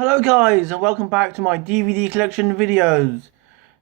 Hello guys and welcome back to my DVD collection videos.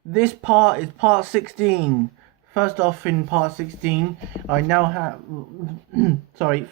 This part is part 16. First off in part 16 I now have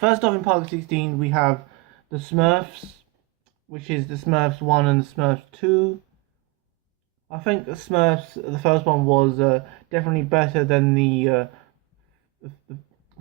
first off in part 16 we have the Smurfs, which is the Smurfs 1 and the Smurfs 2. I think the Smurfs, the first one was definitely better than the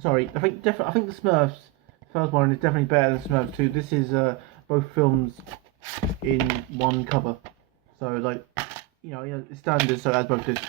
I think the Smurfs first one is definitely better than Smurfs 2. This is both films in one cover, so like it's standard, so it has both discs.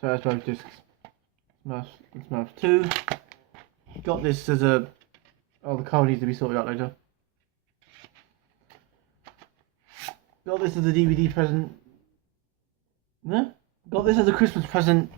So it has both discs. Smurfs and Smurfs 2. Got this as a the cover needs to be sorted out later. Got this as a DVD present. Yeah? Got this as a Christmas present.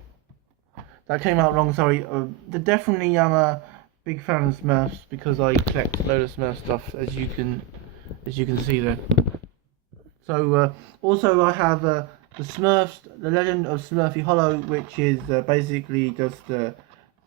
That came out wrong, sorry. Definitely am a big fan of Smurfs because I collect a load of Smurf stuff, as you can see there. So also I have the Smurfs, the Legend of Smurfy Hollow, which is basically just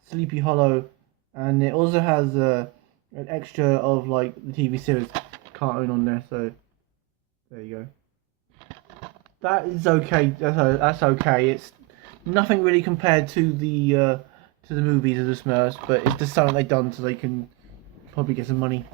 Sleepy Hollow, and it also has an extra of like the TV series cartoon on there. So there you go. That is okay. That's okay. It's nothing really compared to the movies of the Smurfs, but it's just something they've done so they can probably get some money.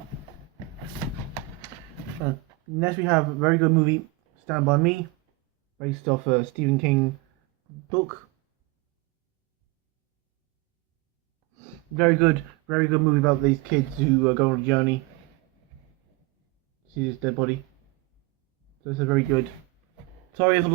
Next we have a very good movie, Stand By Me, based off a Stephen King book. Very good movie about these kids who go on a journey. See his dead body. So it's a very good. Sorry if the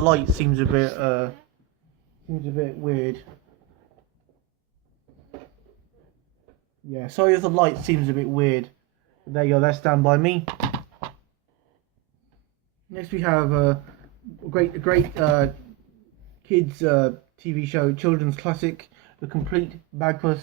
light seems a bit weird. Yeah, sorry if the light seems a bit weird. But there you go, that's Stand By Me. Next we have a great kids TV show, children's classic, The Complete Bagless,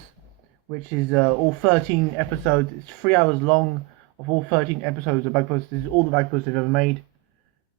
which is all 13 episodes. It's 3 hours long of all 13 episodes of Bagpuss. This is all the Bagpuss they've ever made.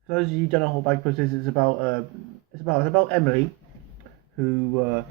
For those of you who don't know what Bagpuss is, it's about Emily, who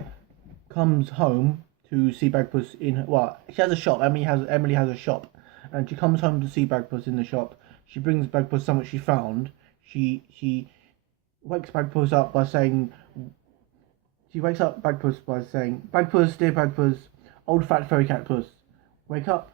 comes home to see Bagpuss in she has a shop. Emily has a shop, and she comes home to see Bagpuss in the shop. She brings Bagpuss something she found. She wakes Bagpuss up by saying, Bagpuss, dear Bagpuss, old fat furry cat puss, wake up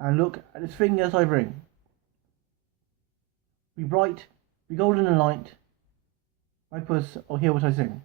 and look at this thing as I bring. Be bright, be golden and light, Bagpuss, or hear what I sing.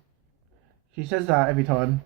She says that every time,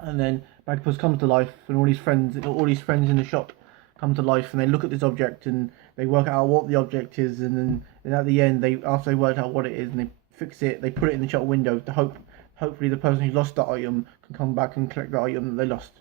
and then Bagpuss comes to life, and all his friends in the shop come to life, and they look at this object and they work out what the object is, and then at the end, after they work out what it is and they fix it, they put it in the shop window to hopefully the person who lost that item can come back and collect the item that they lost.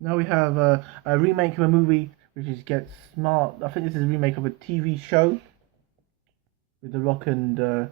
Now we have a remake of a movie which is Get Smart. I think this is a remake of a TV show with The Rock and The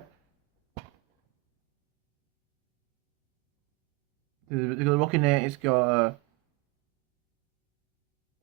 Rock in there. It's got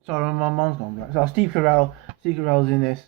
sorry, my mind's gone blank. So Steve Carell's in this.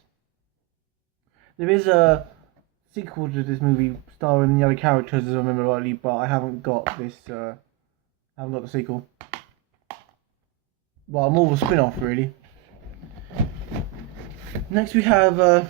There is a sequel to this movie starring the other characters, as I remember rightly, but I haven't got this. I haven't got the sequel. Well, more of a spin-off, really. Next we have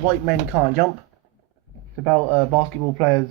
White Men Can't Jump. It's about basketball players.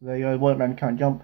So there you go, White Men Can't Jump.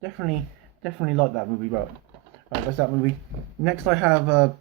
Definitely like that movie, right, that's that movie. Next I have Liam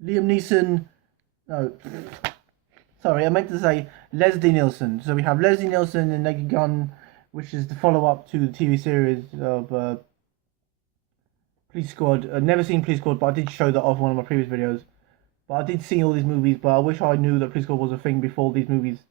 Neeson. No, sorry, I meant to say Leslie Nielsen. So we have Leslie Nielsen in Naked Gun, which is the follow-up to the TV series of Police Squad. Never seen Police Squad, but I did show that off in one of my previous videos. But I did see all these movies, but I wish I knew that Police Squad was a thing before these movies.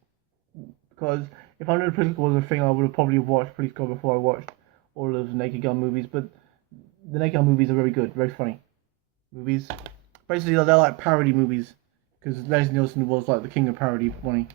Because if I knew Police Squad was a thing, I would have probably watched Police Squad before I watched all of the Naked Gun movies. But the Naked Gun movies are very good, very funny movies. Basically, they're like parody movies, because Leslie Nielsen was like the king of parody funny.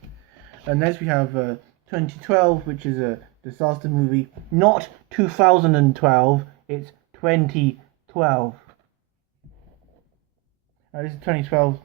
And next we have 2012, which is a disaster movie. Not 2012, it's 2012. This is 2012.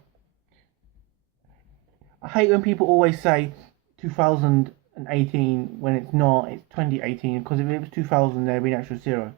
I hate when people always say 2000 2018 when it's not. It's 2018 because if it was 2000, there'd be an extra 0.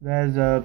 There's a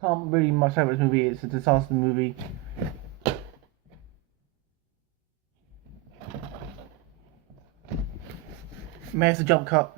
can't really much say about this movie. It's a disaster movie. Mayor's a jump cut.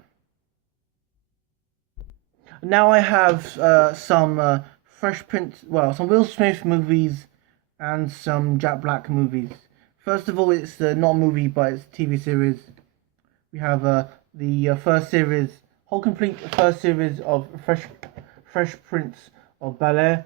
Now I have some Fresh Prince, some Will Smith movies and some Jack Black movies. First of all, it's not a movie, but it's a TV series. We have the first series, whole complete first series of Fresh Prince of BelAir.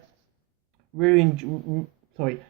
Really enjoyed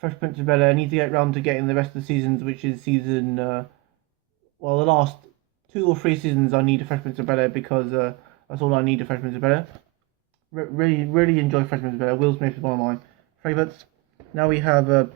Fresh Prince of BelAir. I need to get around to getting the rest of the seasons, which is season the last 2 or 3 seasons. I need a Fresh Prince of BelAir because that's all I need. A Fresh Prince of BelAir. Really enjoy Fresh Prince of BelAir. Will Smith is one of my favourites. Now we have the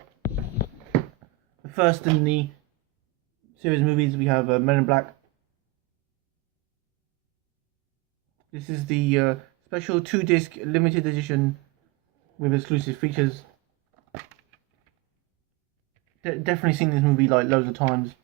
first in the series movies. We have Men in Black. This is the special 2-disc limited edition with exclusive features. Definitely seen this movie like loads of times.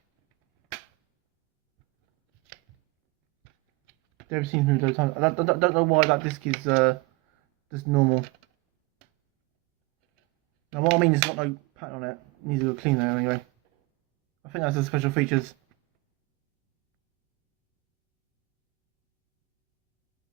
Never seen this movie loads of times. I don't know why that disc is just normal. Now what I mean is got no pattern on it. It needs to go clean there anyway. I think that's the special features.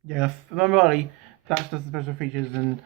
Yeah, if I remember rightly, that's just the special features and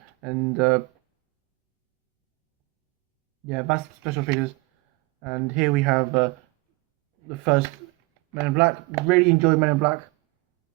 yeah, that's the special features. And here we have the first Men in Black. Really enjoyed Men in Black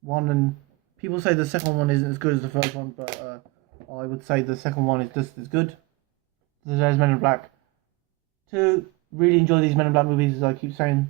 1, and people say the second one isn't as good as the first one, but I would say the second one is just as good. So there's Men in Black 2. Really enjoy these Men in Black movies, as I keep saying.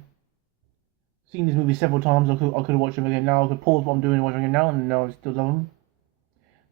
Seen these movies several times. I could watch them again now. I could pause what I'm doing and watch them again now, and now I still love them.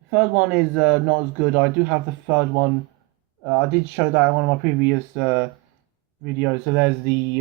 The third one is not as good. I do have the third one. I did show that in one of my previous videos. So there's the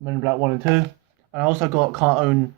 Men in Black 1 and 2. And I also got Cartoon,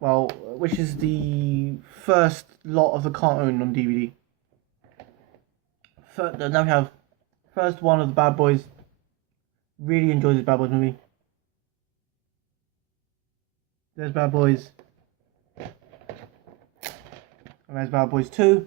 which is the first lot of the Cartoon on DVD. Now we have first one of the Bad Boys. Really enjoyed this Bad Boys movie. There's Bad Boys. And there's Bad Boys 2.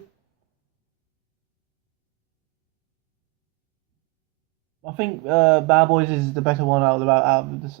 I think Bad Boys is the better one out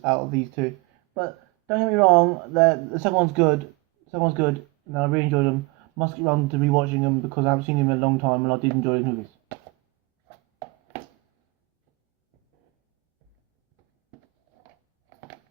of these two. But don't get me wrong, the second one's good. And I really enjoyed them. Must get around to rewatching them because I haven't seen them in a long time, and I did enjoy these movies.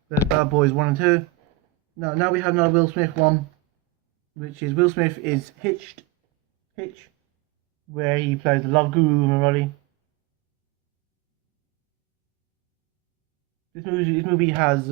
There's Bad Boys 1 and 2. Now we have another Will Smith one, which is Will Smith is Hitch, where he plays the love guru in Monty. This movie has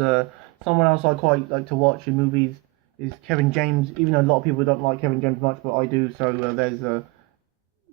someone else I quite like to watch in movies is Kevin James. Even though a lot of people don't like Kevin James much, but I do. So there's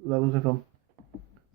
Will Smith film.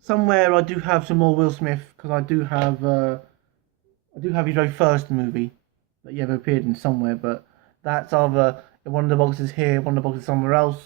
Somewhere I do have some more Will Smith because I do have his very first movie that he ever appeared in somewhere, but that's either in one of the boxes here, one of the boxes somewhere else,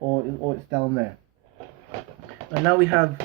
or it's down there. And now we have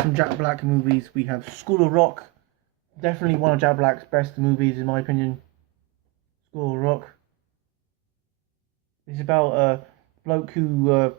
some Jack Black movies. We have School of Rock, definitely one of Jack Black's best movies in my opinion. School of Rock. It's about a bloke who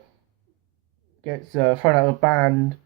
gets thrown out of a band,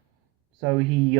so he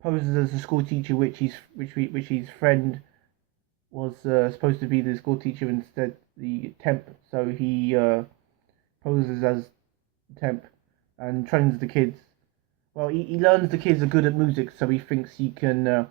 poses as a school teacher, which his friend was supposed to be the school teacher, instead the temp. So he poses as temp and trains the kids. Well, he learns the kids are good at music, so he thinks he can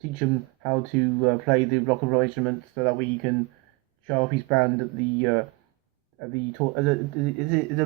teach them how to play the rock and roll instruments, so that way he can show off his band at the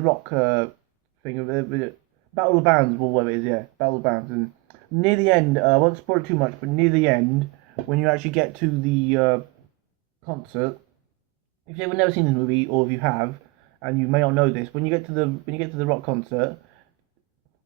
rock thing of Battle of Bands, or whatever it is. Yeah, Battle of Bands. And near the end, I won't spoil it too much, but near the end, when you actually get to the concert, if you've never seen this movie, or if you have, and you may not know this, when you get to the rock concert,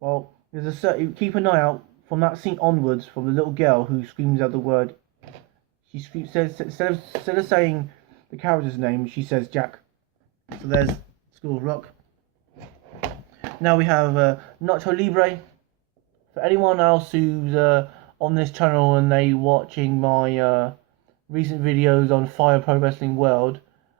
well, there's a certain, keep an eye out from that scene onwards, from the little girl who screams out the word. She says, instead of saying the character's name, she says Jack. So there's School of Rock. Now we have Nacho Libre. For anyone else who's on this channel and they watching my recent videos on Fire Pro Wrestling World,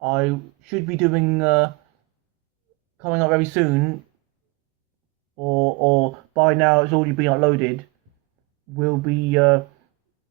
I should be doing coming up very soon, or by now it's already been uploaded. Will be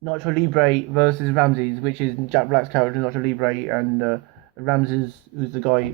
Nacho Libre versus Ramses, which is Jack Black's character, Nacho Libre, and Ramses, who's the guy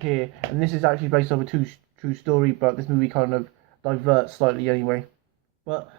here. And this is actually based off a true story, but this movie kind of diverts slightly anyway. But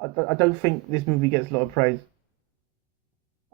I don't think this movie gets a lot of praise.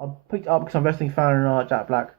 I picked it up because I'm a wrestling fan and I like Jack Black.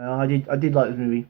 I did like this movie.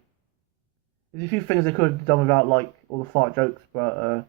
There's a few things they could have done without, like all the fart jokes, but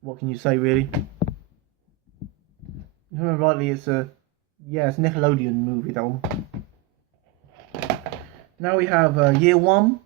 what can you say, really? If I remember rightly, it's a Nickelodeon movie, that one. Now we have Year One.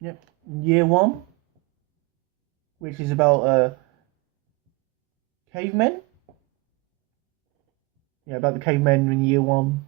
Yep, Year One, which is about cavemen. Yeah, about the cavemen in Year One.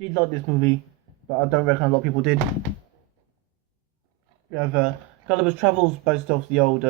Did like this movie, but I don't reckon a lot of people did. We have Gulliver's Travels, based off the old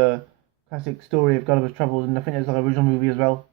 classic story of Gulliver's Travels, and I think it's like an original movie as well.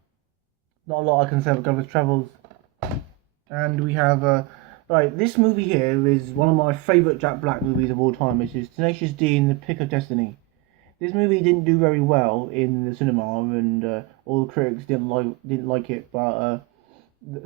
Not a lot I can say about Gulliver's Travels. And we have right, this movie here is one of my favourite Jack Black movies of all time, which is Tenacious D in the Pick of Destiny. This movie didn't do very well in the cinema, and all the critics didn't like it. But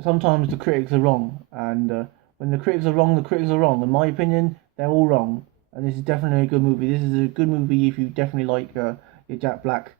sometimes the critics are wrong, and when the critics are wrong, the critics are wrong. In my opinion, they're all wrong, and this is definitely a good movie. This is a good movie if you definitely like your Jack Black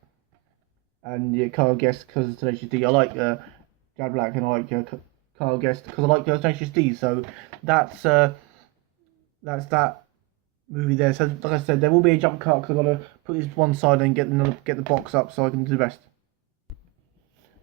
and your Carl Guest, because of Tenacious D. I like Jack Black and I like Carl Guest because I like Tenacious D. So that's that movie there. So like I said, there will be a jump cut because I've got to put this one side and get the box up so I can do the rest.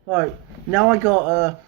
Right, now I got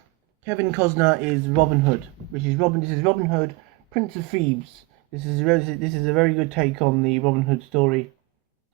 Kevin Costner is Robin Hood, which is Robin. This is Robin Hood, Prince of Thieves. This is a very good take on the Robin Hood story.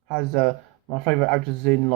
Has my favourite actors in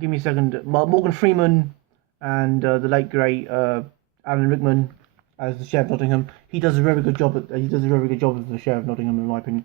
give me a second, Morgan Freeman and the late great Alan Rickman as the Sheriff of Nottingham. He does a very good job as the Sheriff of Nottingham, in my opinion.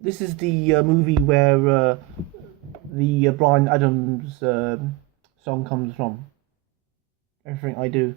This is the movie where the Bryan Adams song comes from. Everything I Do.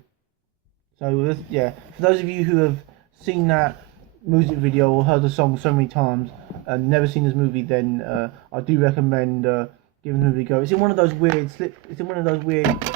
So this, for those of you who have seen that music video or heard the song so many times and never seen this movie, then I do recommend giving the movie a go. It's in one of those weird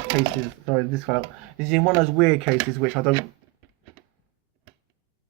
cases. Sorry, this fell out. It's in one of those weird cases which I don't.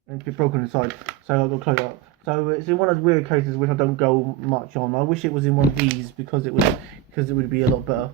It's a bit broken inside, so I'll go close it up. So it's in one of those weird cases which I don't go much on. I wish it was in one of these because it would be a lot better.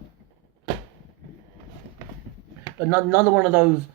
Another one of those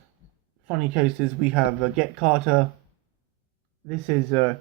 funny cases, we have Get Carter. This is a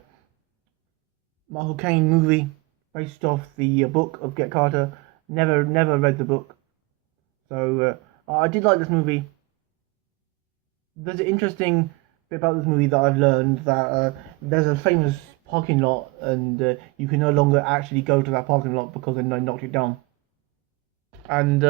Michael Caine movie based off the book of Get Carter. Never read the book, so I did like this movie. There's an interesting bit about this movie that I've learned, that there's a famous parking lot, and you can no longer actually go to that parking lot because they knocked it down. And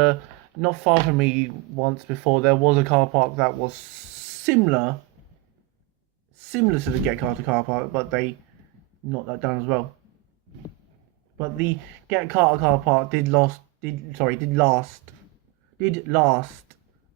not far from me, once before, there was a car park that was similar to the Get Carter car park, but they knocked that down as well. But the Get Carter car park did last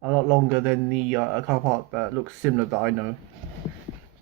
a lot longer than the car park that looks similar that I know.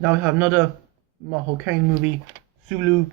Now we have another Michael Caine movie, Sulu.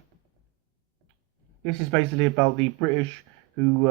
This is basically about the British who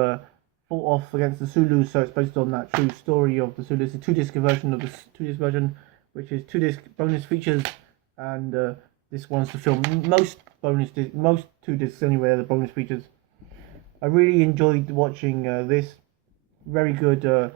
fought off against the Zulus, so it's based on that true story of the Zulus. It's a 2-disc version of the 2-disc version, which is 2-disc bonus features, and this one's the film. Most 2 discs anyway are the bonus features. I really enjoyed watching this. Very good. It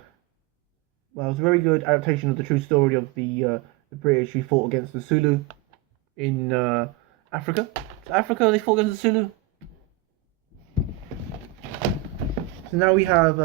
was a very good adaptation of the true story of the British who fought against the Sulu in Africa. Africa, they fought against the Sulu. So now we have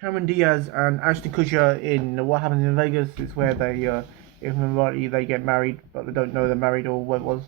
Cameron Diaz and Ashton Kutcher in What Happens in Vegas. It's where they, if I remember rightly, they get married, but they don't know they're married or what it was.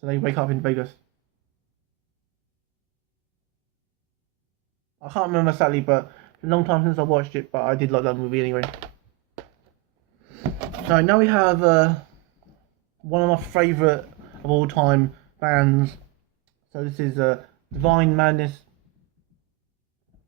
So they wake up in Vegas. I can't remember sadly, but it's a long time since I watched it, but I did like that movie anyway. So now we have one of my favourite of all time bands. So this is Divine Madness.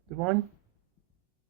Divine?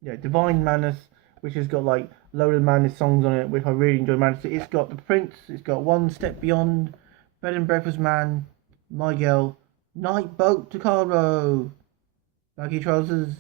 Yeah, Divine Madness, which has got like load of Madness songs on it, which I really enjoy. Madness. It's got The Prince, it's got One Step Beyond, Bed and Breakfast Man, My Girl, Night Boat to Cairo, Baggy Trousers,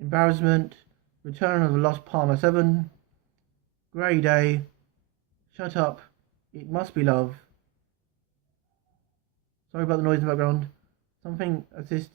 Embarrassment, Return of the Lost Palmer 7, Grey Day, Shut Up, It Must Be Love. Sorry about the noise in the background. Something assist.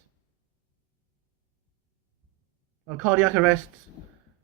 Cardiac Arrest,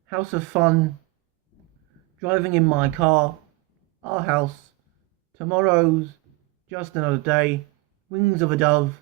House of Fun, Driving in My Car, Our House, Tomorrow's, Just Another Day, Wings of a Dove,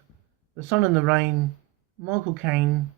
The Sun and the Rain, Michael Caine.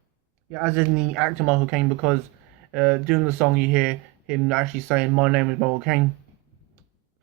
Yeah, as in the actor Michael Caine, because during the song you hear him actually saying, "My name is Michael Caine."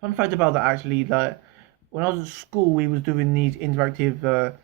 Fun fact about that actually, that when I was at school we was doing these interactive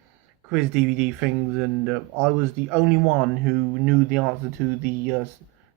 quiz DVD things, and I was the only one who knew the answer to the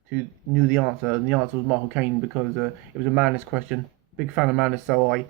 and the answer was Michael Caine, because it was a Madness question. Big fan of Madness, so I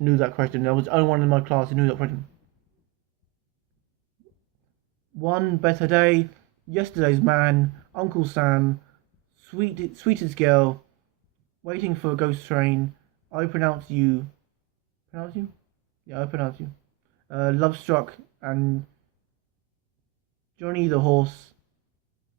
knew that question. I was the only one in my class who knew that question. One Better Day, Yesterday's Man, Uncle Sam, Sweetest Girl, Waiting for a Ghost Train, I Pronounce You. Pronounce you? Yeah, I pronounce you. Love Struck, and Johnny the Horse,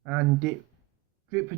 and Drip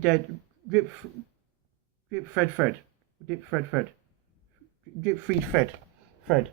Fred.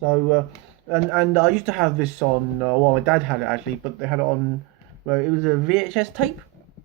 So and I used to have this on. Well, my dad had it actually, but they had it on where it was a VHS tape.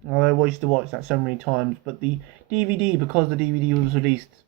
I used to watch that so many times, but the DVD, because the DVD was released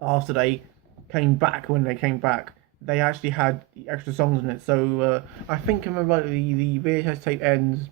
after they came back, they actually had the extra songs in it. So I think, if I remember rightly, the VHS tape ends.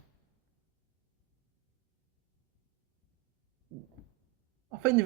I think the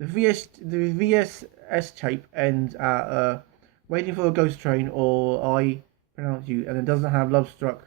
VSS tape ends at Waiting for a Ghost Train or I Pronounce You, and it doesn't have Love Struck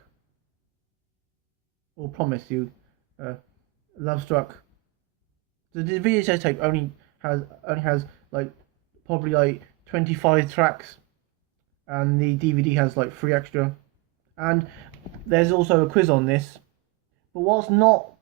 or Promise You. Love Struck. The VHS tape only has like probably like 25 tracks, and the DVD has like 3 extra. And there's also a quiz on this, but what's not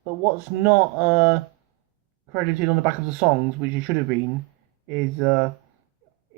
credited on the back of the songs, which it should have been, is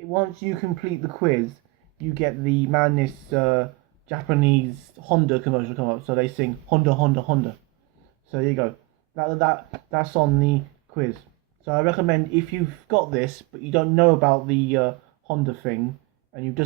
once you complete the quiz, you get the Madness Japanese Honda commercial come up. So they sing Honda Honda Honda. So there you go. That's on the quiz. So I recommend, if you've got this but you don't know about the Honda thing, and you've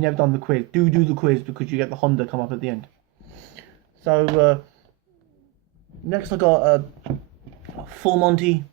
never done the quiz, do the quiz, because you get the Honda come up at the end. So next I got Full Monty.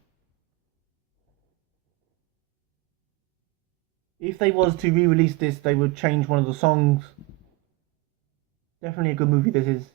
If they was to re-release this, they would change one of the songs. Definitely a good movie this is.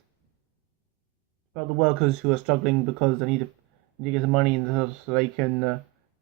About the workers who are struggling because they need to get some money in so they can,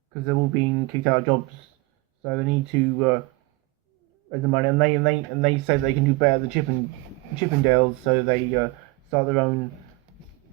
because they're all being kicked out of jobs, so they need to raise the money, and they say they can do better than Chippendales, so they start their own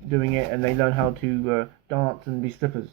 doing it, and they learn how to dance and be strippers,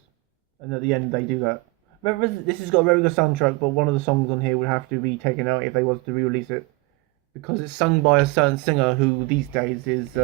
and at the end they do that. This has got a very good soundtrack, but one of the songs on here would have to be taken out if they was to re-release it, because it's sung by a certain singer who these days is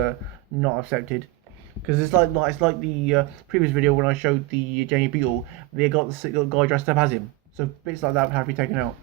not accepted. Because it's like the previous video when I showed the Jamie Beetle, they got the guy dressed up as him. So bits like that would have to be taken out.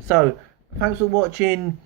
So thanks for watching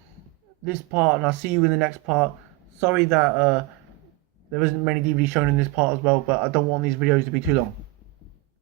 this part, and I'll see you in the next part. Sorry that there isn't many DVDs shown in this part as well, but I don't want these videos to be too long.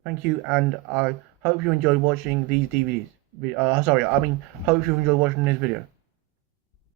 Thank you, and I hope you enjoyed watching these DVDs. Hope you enjoyed watching this video.